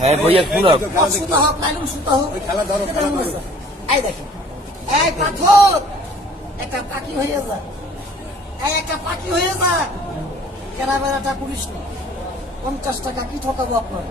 হ্যাঁ ভাইয়া খুলো সুতা হোক নাইলন সুতা হোক এই দেখেন এই পাথর একটা পাখি হয়ে যা, একটা পাখি হয়ে যা, কেনা বেড়াটা করিস না। 50 টাকা কি ঠকাবো আপনার?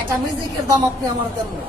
একটা মিউজিকের দাম আপনি আমার দেন না।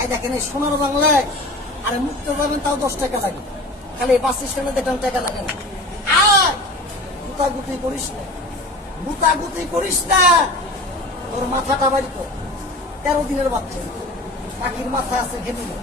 এই দেখেন এই সোনার বাংলায় আরে মুক্ত যাবেন তাও 10 টাকা লাগে, খালি বাস স্ট্যান্ডে দেখেন টাকা লাগে না। আর গুতাগুতি করিস না, গুতাগুতি করিস না, তোর মাথাটা বাড়ি কর। 13 দিনের বাচ্চা, পাখির মাথা আছে ঘেমে না,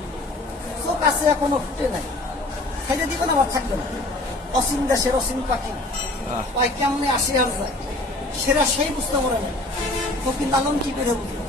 চোখ আছে এখনো ফুটে নাই, খাইতে দিবেন আমার থাকবে না। অসীম দেশের অসীম পাখি পাই কেমনে আসে আর যায়, সেরা সেই বুঝতে পারে না। ফকির লালন কি করে বুঝলো?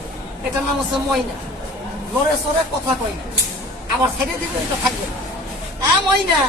এটার নাম হচ্ছে ময়না, লড়ে সরে কথা কয় না, আবার ছেড়ে দিবে এটা থাকবে না। ময়না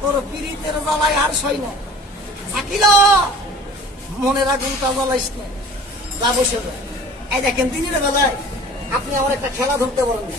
তোর পিড়িতের জ্বালায় আর সই না, থাকিল মনের আগুনটা জ্বালাইস না, যা বসে যায়। এই দেখেন দিনের বেলায় আপনি আমার একটা খেলা ধরতে পারেন না,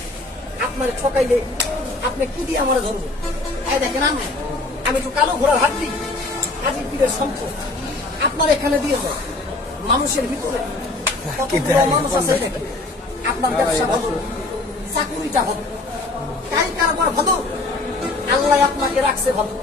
আপনার ঠকাইলে আপনি কি দিয়ে আমার ধরবো? এই দেখেন আমি একটু কালো ঘোড়ার হাত দিই, হাজির পীরের সম্পদ আপনার এখানে দিয়ে যায়। মানুষের ভিতরে মানুষ আছে, দেখেন আপনার ব্যবসা ভালো, চাকুরিটা ভালো, কাই কারবার ভালো, আল্লাহ আপনাকে রাখছে ভালো,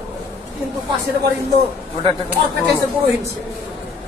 কিন্তু পাশের বাড়ির লোক বড় হিংসে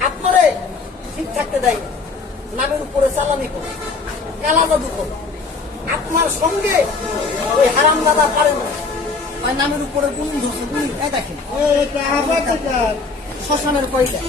আপনারে ঠিক থাকতে দেয় না। নামের উপরে চালানি করো, কালা জাদু করো, আপনার সঙ্গে ওই হারাম দাদা পারে না, ওই নামের উপরে গুলি ধরছে গুলি। দেখেন শ্মশানের কয়টা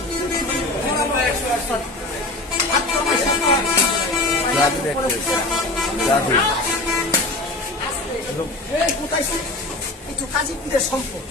একটু কাজী পীরের সম্পদ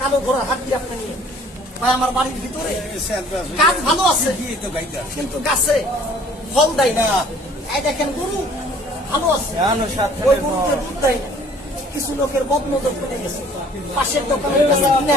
কালো ঘোড়ার হাত দিয়ে আপনি নিয়ে ভাই আমার বাড়ির ভিতরে কাজ ভালো আছে, কিন্তু গাছে ফল দেয় না। এই দেখেন গরু ভালো আছে, ওই গরুতে দুধ দেয় না। কিছু লোকের বদনজর করে গেছে, পাশের দোকানের কাছে কিনে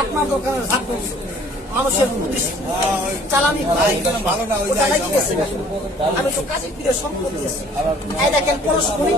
আপনার দোকানের ঝাঁক করছে, মানুষের চালানি আমি তো কাজে ফিরে সম্পদ দিয়েছি। এই দেখেন পরস্পরই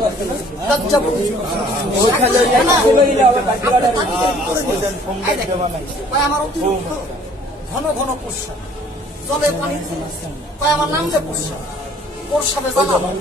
আমার অতিরিক্ত ঘন ঘন প্রস্রাব, জলে পানি আমার নামলে প্রস্রাব, প্রস্রাবে জ্বালা হয়,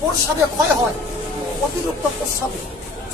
প্রস্রাবে ক্ষয় হয়, অতিরিক্ত প্রস্রাবে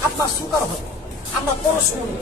আপনার সুগার হয়। আমরা পরস্পরই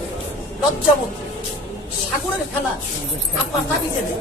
লজ্জাবতী সাগরের খেলা আপনার দাবি যেতে।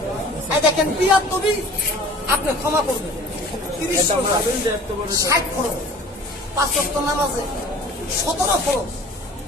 এই দেখেন বিয়ার তবি আপনি ক্ষমা করবেন 30 60 খরচ, 5 ওয়াক্ত নামাজে 17 খরচ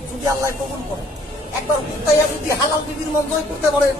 যদি আল্লাহ কবুল করে। একবার উত্তাইয়া যদি হালাল বিবির মন্দির করতে পারেন,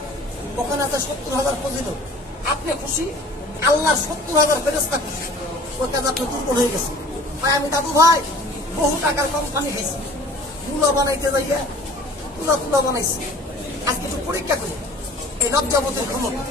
ওখানে আছে 70,000 ফজিলত। আপনি খুশি, আল্লাহ 70,000 ফেরেশতা খুশি। ওই কাজ আপনি দুর্বল হয়ে গেছে। ভাই আমি দাদু ভাই বহু টাকার কোম্পানি খাইছি, তুলা বানাইতে যাইয়া তুলা বানাইছি। আজকে একটু পরীক্ষা করি এই লজ্জাবতীর ক্ষমতা,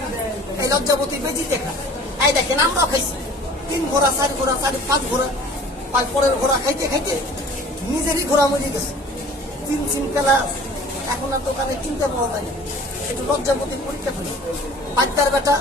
এই লজ্জাবতী বেজি দেখা। এই দেখেন আমরাও খাইছি 3 ঘোড়া 4 ঘোড়া 4-5 ঘোড়া, পরের ঘোড়া খাইতে খাইতে নিজেরই ঘোড়া মরে গেছে। 3 পেলা এখন আর দোকানে কিনতে পাওয়া যায় না। একটু লজ্জাবতীর পরীক্ষা করি। বাচ্চার বেটা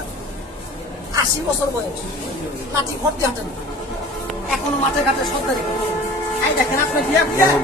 80 বছর বয়স, লাঠি ভর্তি হাঁটেন, এখনো মাঠে ঘাটে সরকারি। এই দেখেন আপনি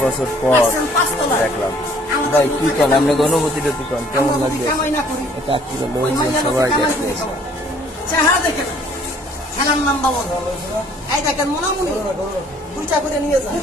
বছর পর দেখলাম ভাই কি করেন আপনি অনুভূতিটা কি করেন, কেমন লাগবে? সবাই দেখতে চেহারা দেখেন, খেলার নাম বাবা। এই দেখেন মনামুনি 2টা করে নিয়ে যান।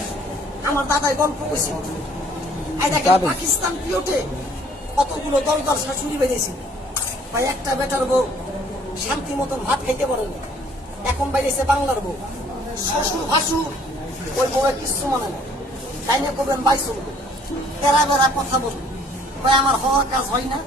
আমার দাদাই গল্প কইছিল। এই দেখেন পাকিস্তান পিওটে কতগুলো দরজার শাশুড়ি বেরিয়েছিল ভাই, একটা বেটার বউ শান্তি মতন ভাত খাইতে পারে না। এখন বাইরেছে বাংলার বউ, শ্বশুর ভাসুর ওই বউয়ের কিচ্ছু মানে না, তাই না করবেন 22 চলবে, তেরা বেড়া কথা বলবে ভাই আমার হওয়ার কাজ হয় না,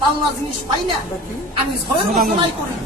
পাওনা জিনিস পাই না, আমি ঝড়ের মতনাই করি,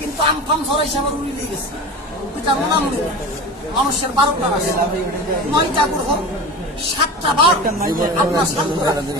কিন্তু আমফাম ঝড়াইছে আমার উড়ি দিয়ে গেছে। দুইটা মোনামুনি মানুষের 12টা আসে, 9টা গ্রহ 7টা বার আপনার শান্ত রাখবে।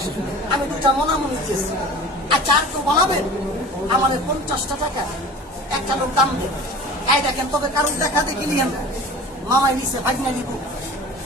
আমি 2টা মোনামুনি দিয়েছি। আচ্ছা আর কেউ বানাবেন আমার 50টা টাকা একটা লোক দাম দেবে। এই দেখেন তবে কারোর দেখা দেখি নিয়ে মামাই নিছে, ভাগনা নিব,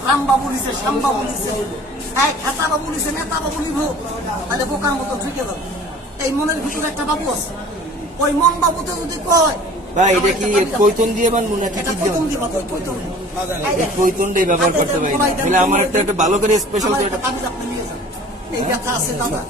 রামবাবু নিছে, শ্যামবাবু নিছে, খাতা বাবু নিছে, নেতা বাবু নিব, তাহলে বোকার মতো ঢুকে যাবে। এই মনের ভিতরে একটা বাবু আছে, ওই মন বাবুতে যদি কয় ভাই এটা কি কৈতন দিয়ে বানবো নাকি কৈতনটাই ব্যবহার করতে পারি, তাহলে আমার একটা ভালো করে স্পেশাল আপনি নিয়ে যান। এই ব্যথা আছে দাদা,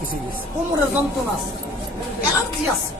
কোমরের যন্ত্রণা আছে, অ্যালার্জি এনার্জি আছে,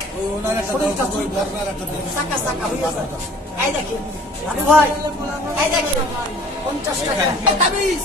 শরীরটা চাকা চাকা হয়ে যায়। এই দেখেন দাদু ভাই, এই দেখেন 50 টাকা এই তাবিজ।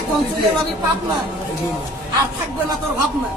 এখন চলে যাবি পাবনা, আর থাকবে না তোর ভাবনা।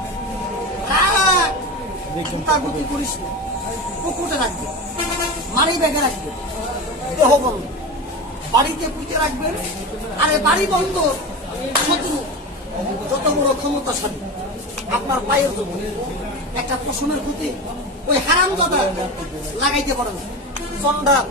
চিন্তা গতি করিস না, পুকুরে রাখবে, মানি ব্যাগে রাখবে, দেহ বন্ধ, বাড়িতে পুঁতে রাখবেন। আরে বাড়ি বন্ধ, শত্রু যত বড় ক্ষমতাশালী আপনার পায়ের জন্য একটা পশমের খুঁটি ওই হারামজাদা লাগাইতে পারে না। চন্ডাল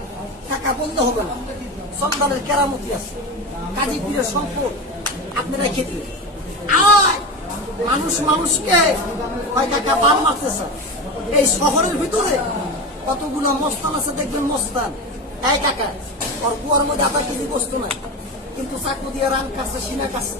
টাকা বন্ধ হবে না, চন্ডালের কেরামতি আছে, কাজীপুরের সম্পদ আপনি রেখে দিন। আর মানুষ মানুষকে কয় টাকা বান মারতেছে। এই শহরের ভিতরে কতগুলো মস্তান আছে দেখবেন, মস্তান এই টাকা ওর কুয়ার মধ্যে আধা কেজি বস্তু নাই, কিন্তু চাকু দিয়ে রান কাছে, সিনা কাছে।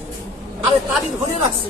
আরে তাবিজ ভরে রাখছে,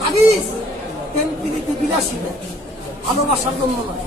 তাবিজ টেম্পিরিতে বিলাসিতা, ভালোবাসার জন্য নয়।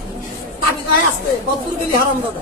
তাবিজ আয় আসতে বদুর গেলি হারাম দাদা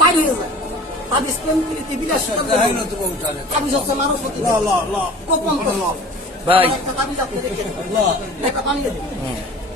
বাইর হয়ে যায়। তাবিজ টেম্পিরিতে বিলাসিতা, তাবিজ হচ্ছে মানবপতি গোপন ভাই। একটা তাবিজ আপনি রেখে দেন, একটা বানিয়ে দেন।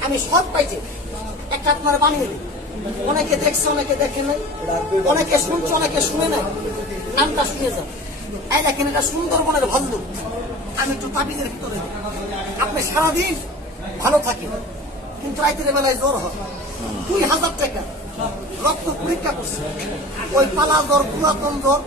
আমি সব পাইছি, একটা আপনার বানিয়ে দিই। অনেকে দেখছে, অনেকে দেখে নাই, অনেকে শুনছে, অনেকে শুনে নাই। নামটা শুনে যান। এই দেখেন এটা সুন্দরবনের ভাল্লুক। আমি একটু তাবিজের ভিতরে দিই। আপনি সারাদিন ভালো থাকেন, কিন্তু রাতের বেলায় জ্বর হয়। 2000 টাকা রক্ত পরীক্ষা করছে, ওই পালা জ্বর, পুরাতন জ্বর,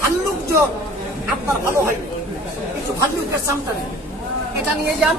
ভাল্লুক জ্বর আপনার ভালো হয়। কিন্তু ভাল্লুকের চামটা নেই, এটা নিয়ে যান।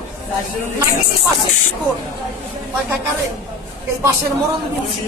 এই বাসের মরণ দিন ছিল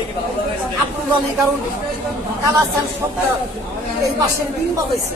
আব্দুল আলী কারণ কালাচান সর্দার এই বাসের বিন বাজাইছে,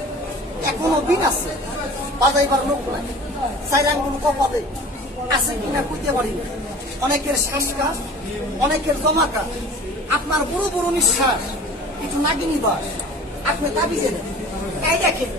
এখনো বিন আছে, বাজাইবার লোক নাই। 4 আঙ্গুল কপালে আছে কিনা কইতে পারি না। অনেকের শ্বাসকাশ, অনেকের জমাকা, আপনার বড় বড় নিঃশ্বাস, একটু নাগিনী বাস আপনি তাবিজে দেন। এই দেখেন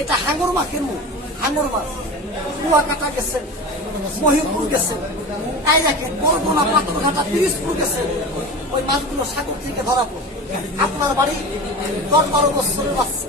এটা হাঙ্গর মাখের মুখ, হাঙ্গর মাছ। কুয়া কাটা গেছেন, মহিপুর গেছেন, এই দেখেন বরগুনা, পাথরঘাটা, পিরিজপুর গেছেন, ওই মাছগুলো সাগর থেকে ধরা পড়ে। আপনার বাড়ি 10-12 বছরের বাচ্চা,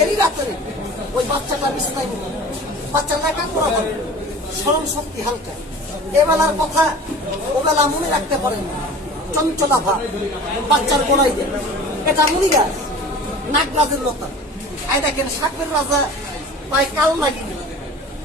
এরই রাতে ওই বাচ্চাটা বিছনায় নিল, বাচ্চা লেখাপড়া করে, স্মরণ শক্তি হালকা, এবেলার কথা ওবেলা মনে রাখতে পারেন না, চঞ্চলা ভাব, বাচ্চার গোড়াই দেন। এটা মুনি গাছ, নাগরাজের লতা। এই দেখেন সাপের রাজা পায় কাল নাগিনি,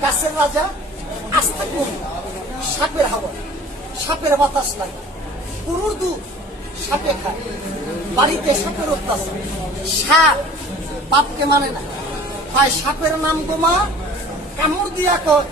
গাছের রাজা আস্তে কম, সাপের হাওয়া, সাপের বাতাস লাগে, গরুর দুধ সাপে খায়, বাড়িতে সাপের অত্যাচার। সাপ বাপকে মানে না, তাই সাপের নাম গোমা, কামড় দিয়া কয়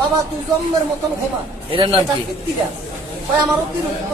বাবা তুই জন্মের মতন ঘুমা। এটার নাম কি? কীর্তিরা তাই আমার অতিরিক্ত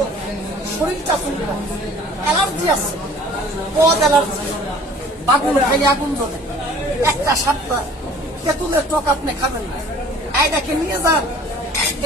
শরীরটা চুলকা, অ্যালার্জি আছে, পদ অ্যালার্জি, বাগুন খাইলে আগুন জ্বলে। একটা সাপটা তেঁতুলের টক আপনি খাবেন না। এই দেখে নিয়ে যান,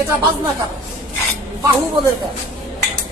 এটা বাজনা কাটা, বাহুবলের কাঠ,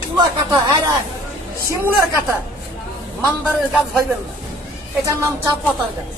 তুলা কাটা, এরা শিমুলের কাটা, মান্দারের গাছ হইবেন না। এটার নাম চা পাতার গাছ।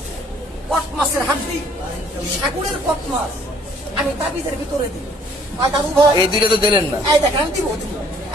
কট মাছের হাড্ডি, সাগরের কট মাছ আমি তাবিজের ভিতরে দিই। আর দাদু ভাই এই দুইটা তো দিলেন না। এই দেখেন আমি দিব,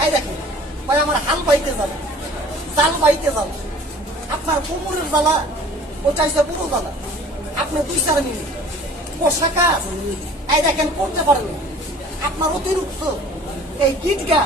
এই দেখেন ভাই আমার হাল বাইতে যাবে, জাল বাইতে যাবে। আপনার পুকুরের জ্বালা ওটা হচ্ছে পুরো জ্বালা। আপনি 2-4 মিনিট পোশাক এই দেখেন করতে পারেন, আপনার অতিরিক্ত এই গিটগা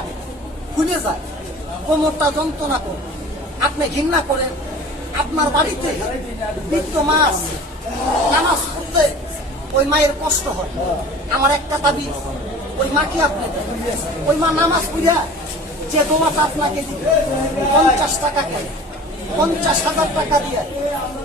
খুলে যায়, কোমরটা যন্ত্রণা করে, আপনি ঘৃণা করেন। আপনার বাড়িতে বৃদ্ধ মাছ নামাজ পড়তে ওই মায়ের কষ্ট হয়। আমার একটা দাবি, ওই মাকে আপনি দেন, ওই মা নামাজ পড়িয়া যে দোয়াটা আপনাকে দিবে 50 টাকা খায়, 50,000 টাকা দিয়ে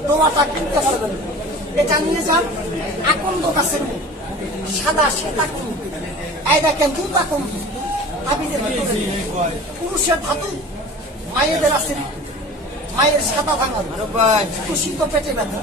দোয়াটা কিনতে পারবেন। এটা নিয়ে যান আকন্দ গাছের মুখ, সাদা সেটা কুমু, এই দেখেন দুটা কুমু তাবিজের ভিতরে। পুরুষের ধাতু, মায়েদের আছে মায়ের সাদা ভাঙা, দূষিত পেটে ব্যথা।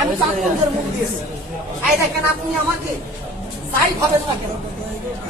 আমি তো আকন্দের মুখ দিয়েছি। এই দেখেন আপনি আমাকে যাই ভাবেন না কেন,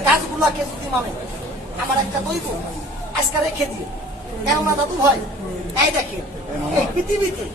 গাছগুলাকে যদি মানে আমার একটা দৈব আজকে রেখে দিয়ে, কেননা দাদু ভাই এই দেখেন এই পৃথিবীতে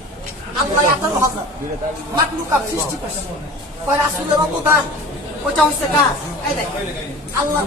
আল্লাহ 18,000 মাকলুকাত সৃষ্টি করছে। কয় রাসূলের অবদান ওইটা হচ্ছে গাছ। এই দেখেন আল্লাহ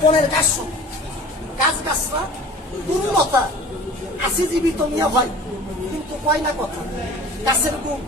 কোনের গাছ, গাছ গাছরা দুর্লতা আসি জীবিত মিয়া ভাই, কিন্তু কয় না কথা গাছের গুণ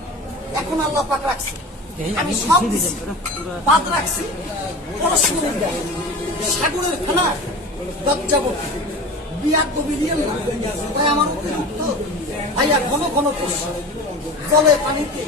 এখন আল্লাহ পাক রাখছে। আমি সব দিছি, বাদ রাখছি পরস্পরের গাছ, সাগরের ফেনা লজ্জাবতী বিয়ার তো বিলিয়ন না ভাই আমার অতিরিক্ত ভাইয়া ঘন ঘন প্রস্রাব জলে পানিতে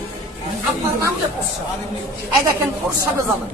আপনার নামলে প্রস্রাব এই দেখেন প্রস্রাবে যাবেন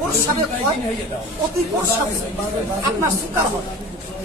প্রস্রাবে হয় অতি প্রস্রাবে আপনার সুগার হয়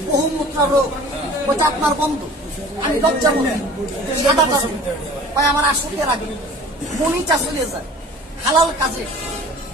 বহুমূত্রা রোগ ওইটা আপনার বন্ধু আমি লজ্জাবতী সাদাটা ভাই আমার আসতের আগে মনিটা চলে যায় হালাল কাজে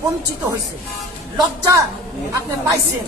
বঞ্চিত হয়েছে লজ্জা আপনি পাইছেন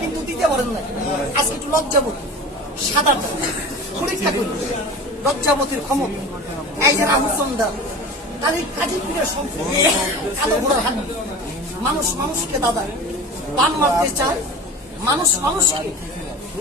কিন্তু দিতে পারেন না আজকে একটু লজ্জাবতী সাদাটা পরীক্ষা করি লজ্জাবতীর ক্ষমতা এই যে রাহুচন্দার তাদের কাজীপুরের সম্পর্ক কালো ঘোড়ার হাত মানুষ মানুষকে দাদা বান মারতে চায় মানুষ মানুষকে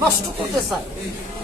নষ্ট করতে চায়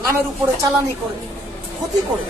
নামের উপরে চালানি করে ক্ষতি করে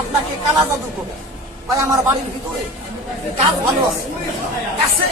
আপনাকে কালা জাদু করে ভাই আমার বাড়ির ভিতরে কাজ ভালো আছে কাছে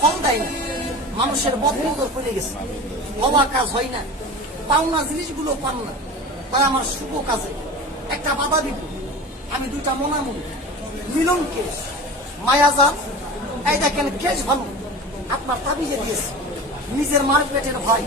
ফল দেয় না মানুষের বদনজর পড়ে গেছে হওয়া কাজ হয় না পাওনা জিনিসগুলো পান না তাই আমার শুভ কাজে একটা বাধা দিব আমি দুইটা মনামুনি মিলন কেশ মায়াজাল এই দেখেন কেশ ভালো আপনার তাবিজে দিয়েছে নিজের মার পেটের ভাই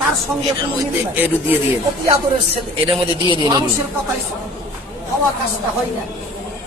তার সঙ্গে কোনো মিল নাই। একটু দিয়ে দিয়ে অতি আদরের ছেলে এটার মধ্যে দিয়ে দিয়ে মানুষের কথাই শোনে হওয়া কাজটা হয় না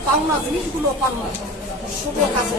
পাওনা জিনিসগুলো পান না শুভ কাজে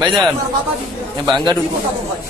ভাইজান, আপনার বাধা দিব বাঙ্গা ঢুকবো। দিব দাদু ভাই।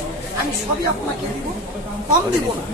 আমি সবই আপনাকে দিব কম দিব না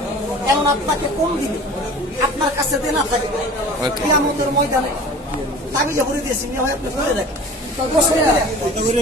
কারণ আপনাকে কম দিবে আপনার কাছে দেনা থাকবে Okay. কিয়ামতের ময়দানে তাবিজে ভরে দিয়েছি নিয়ে ভাই আপনি ভরে দেখেন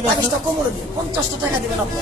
তাবিজটা কোমরে দিয়ে 50টা টাকা দিবেন আপনি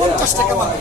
50 টাকা পাবেন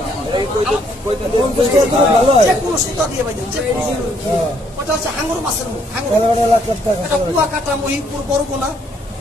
যে কোনো সুতা দিয়ে ভাই যে কোনো ওটা হচ্ছে হাঙ্গর মাছের মুখ হাঙ্গর এটা কুয়াকাটা মহিপুর বরগুনা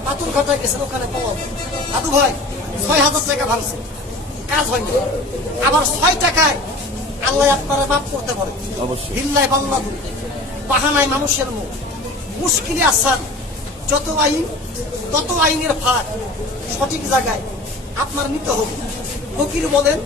পাতুর ঘাটা গেছেন ওখানে পাওয়া যায়। দাদু ভাই 6,000 টাকা ভাঙছে কাজ হয়নি আবার 6 টাকায় আল্লাহ আপনারা মাফ করতে পারে অবশ্যই। হিল্লায় বাল্লা বাহানায় মানুষের মুখ মুশকিলে আসান যত আইন তত আইনের ফাঁক সঠিক জায়গায় আপনার নিতে হবে ফকির বলেন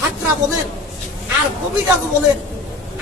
ফাকরা বলেন আর কবিরাজ বলেন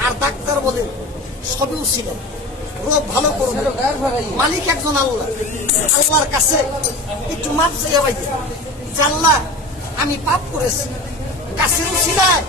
আর ডাক্তার বলেন সবই ছিলেন রোগ ভালো করবে মালিক একজন আল্লাহ আল্লাহর কাছে একটু মাপ চাইয়া পাইতে যে আল্লাহ আমি পাপ করেছি কাছের উসিলায়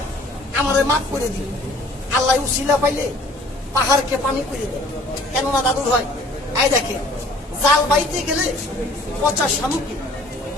আমারে মাপ করে দিন আল্লাহ উসিলা পাইলে পাহাড়কে পানি করে দেয় কেননা দাদু ভাই এই দেখে জাল বাইতে গেলে পচা শামুকে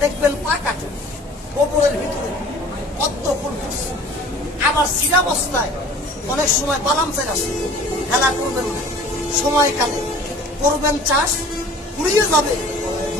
দেখবেন পা কাটে গোবরের ভিতরে পদ্ম ফুল ফুটছে আবার সিরা বস্তায় অনেক সময় বালাম চাষ আসে খেলা করবেন না সময়কালে করবেন চাষ ফুরিয়ে যাবে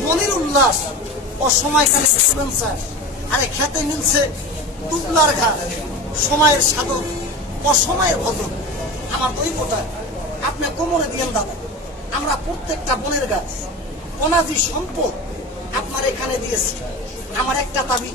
মনের উল্লাস অসময়কালে করবেন চাষ আরে খেতে মিলছে টুকলার ঘা সময়ের সাধন অসময়ের ভজন আমার দৈবটা আপনি কোমরে দিয়েন দাদা আমরা প্রত্যেকটা বনের গাছ অনাজি সম্পদ আপনার এখানে দিয়েছি আমার একটা দাবি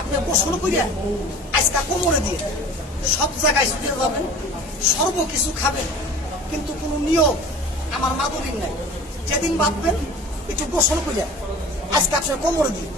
আপনি গোসল করিয়া আজকা কোমরে দিয়ে সব জায়গায় ছুটে যাবেন সর্বকিছু খাবেন কিন্তু কোনো নিয়ম আমার মাদুরির নাই যেদিন বাঁধবেন একটু গোসল করিয়া আজকে আপনার কোমরে দিয়ে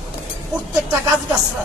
প্রত্যেকটা গাছ গাছরা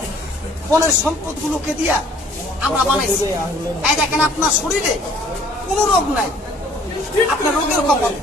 বনের সম্পদগুলোকে দিয়া আমরা বানাইছি এই দেখেন আপনার শরীরে কোনো রোগ নাই আপনার রোগের কপাল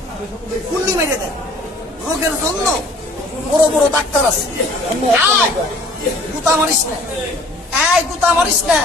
কুল্লি মেরে দেন রোগের জন্য বড় বড় ডাক্তার আছে আয়, গুতা মারিস না এই গুতা মারিস না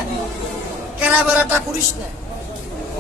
কেনা বেড়াটা করিস না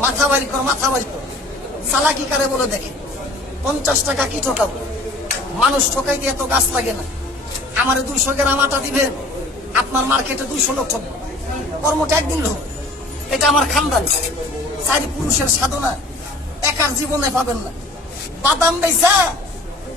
মাথা বাড়ি কর মাথা বাড়ি কর চালাকি কারে বলে দেখে 50 টাকা কি ঠকাবো মানুষ ঠকাই দিয়ে তো গাছ লাগে না আমারে 200 গ্রাম আটা দিবেন আপনার মার্কেটে 200 লোক ঠকবে কর্মটা একদিন হোক এটা আমার খানদানি 4 পুরুষের সাধনা একার জীবনে পাবেন না বাদাম বেচা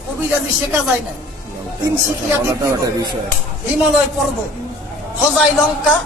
কবিরাজি শেখা যায় না 3 শিখিয়া হিমালয় পর্বত হজাই লঙ্কা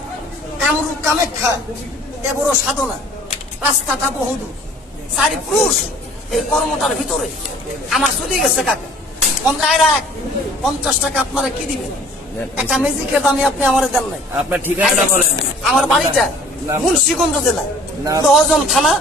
কামরূপ কামেখ্যা এ বড় সাধনা রাস্তাটা বহুদূর 4 পুরুষ এই কর্মটার ভিতরে আমার চলে গেছে কাকা 50 টাকা আপনারা কি দিবেন একটা ম্যাজিকের দামে আপনি আমার দেন নাই আপনার ঠিকানাটা বলেন আমার বাড়িটা মুন্সিগঞ্জ জেলা নাম? দহজন থানা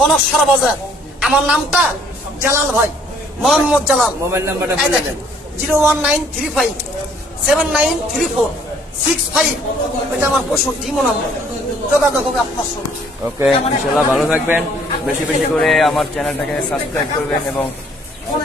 কনকসারা বাজার আমার নামটা জালাল ভাই মোহাম্মদ জালাল মোবাইল নাম্বারটা এই বলে দেখেন দেন 019357934 এটা আমার 65 নম্বর যোগাযোগ হবে আপনার সঙ্গে ওকে ইনশাআল্লাহ ভালো থাকবেন বেশি বেশি করে আমার চ্যানেলটাকে সাবস্ক্রাইব করবেন এবং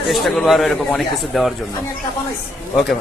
চেষ্টা করবো আরো এরকম অনেক কিছু দেওয়ার জন্য আমি একটা বানাইছি ওকে